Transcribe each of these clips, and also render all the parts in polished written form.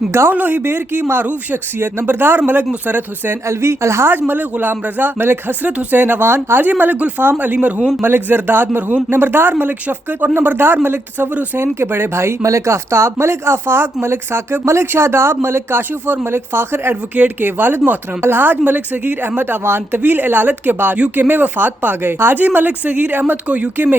गांव लोहीबेर की मारूफ शख्सियत नंबरदार मलिक मुसरत हुसैन अलवी, अलहाज मलिक गुलाम रजा, मलिक हसरत हुसैन अवान, हाजी मलिक गुलफाम अली मरहूम, मलिक जरदाद मरहूम, नंबरदार मलिक शफकत और नंबरदार मलिक तसव्वुर हुसैन के बड़े भाई मलिक आफ्ताब, मलिक आफाक, मलिक साकिब, मलिक शादाब, मलिक काशिफ और मलिक फाखर एडवोकेट के वालिद मोहतरम अलहाज मलिक सगीर अहमद अवान तवील इलालत के बाद यूके में वफात पा गए। हाजी मलिक सगीर अहमद को यूके में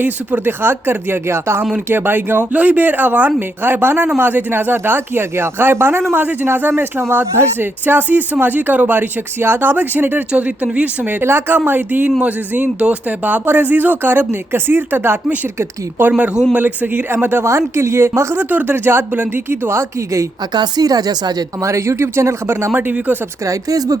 ही सुपुर्द खाक कर दिया गया। ताहम उनके आबाई गाँव लोहीबेर अवान में गायबाना नमाज जनाजा अदा किया गया। गायबाना नमाज जनाजा में इस्लामाबाद भर से सियासी, समाजी, कारोबारी शख्सियात, साबिक सेनेटर चौधरी तनवीर समेत इलाका माहिदीन, मोअज़्ज़िज़ीन, दोस्त अहबाब और अजीजो कारब ने कसीर तादाद में शिरकत की और मरहूम मलिक सगीर अहमद अवान के लिए मग़फ़िरत और दर्जात बुलंदी की दुआ की गई। अकासी राजा साजिद। हमारे यूट्यूब चैनल खबरनामा टीवी को सब्सक्राइब, फेसबुक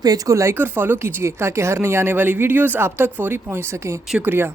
पेज को लाइक और फॉलो कीजिए ताकि हर नई आने वाली वीडियोस आप तक फौरी पहुंच सकें। शुक्रिया।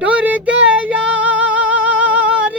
टुर गए यार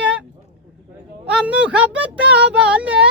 मुहब्बत वाले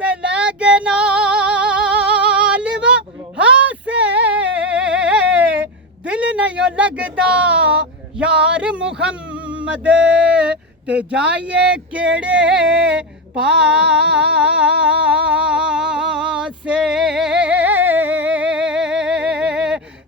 ते लगे नाल हासे दिल नहीं लगदा यार मुहम्मद ते जाइए केड़े पासे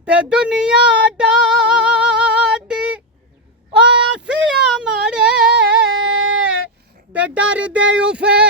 ते दुनिया डर दे उफे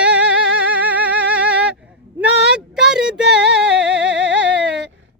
ना कर दे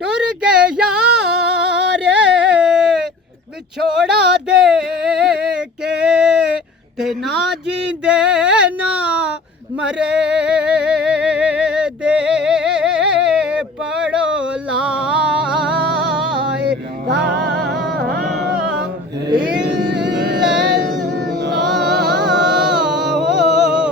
टुर गए यार विछोड़ा दे के ते ना जींदे ना मरे दे पड़ो लाए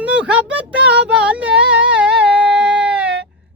मुहब्बत वाले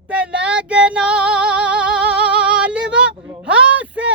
ते लगे नाल हासे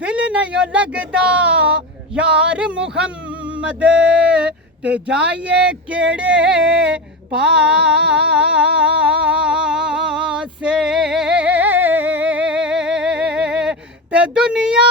दिल नहीं लगदा यार मुहम्मद ते जाइए केड़े पासे ते दुनिया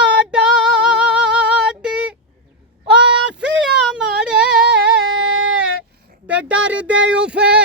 डर दे उफे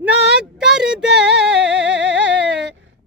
ना कर दे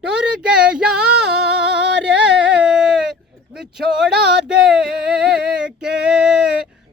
टुर गए यार विछोड़ा दे के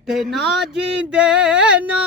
ते ना जींदे ना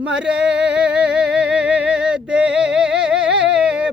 मरे दे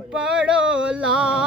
पड़ो लाए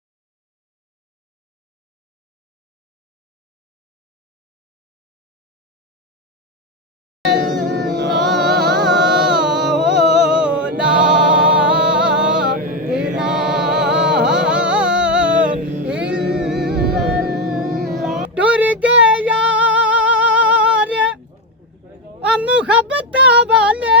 मुहब्बत वाले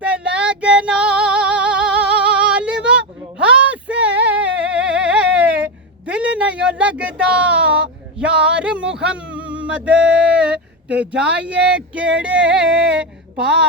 ते लगे नाल हासे दिल नहीं लगदा यार मुहम्मद ते जाइए केड़े पासे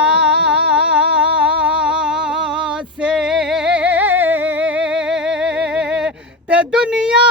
ते दुनिया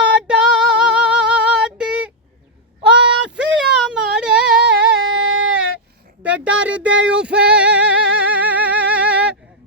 डर दे उफे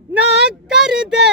ना कर दे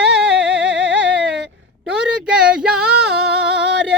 टुर गए यार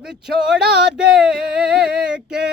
विछोड़ा दे के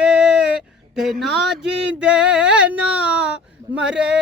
ते ना जींदे ना मरे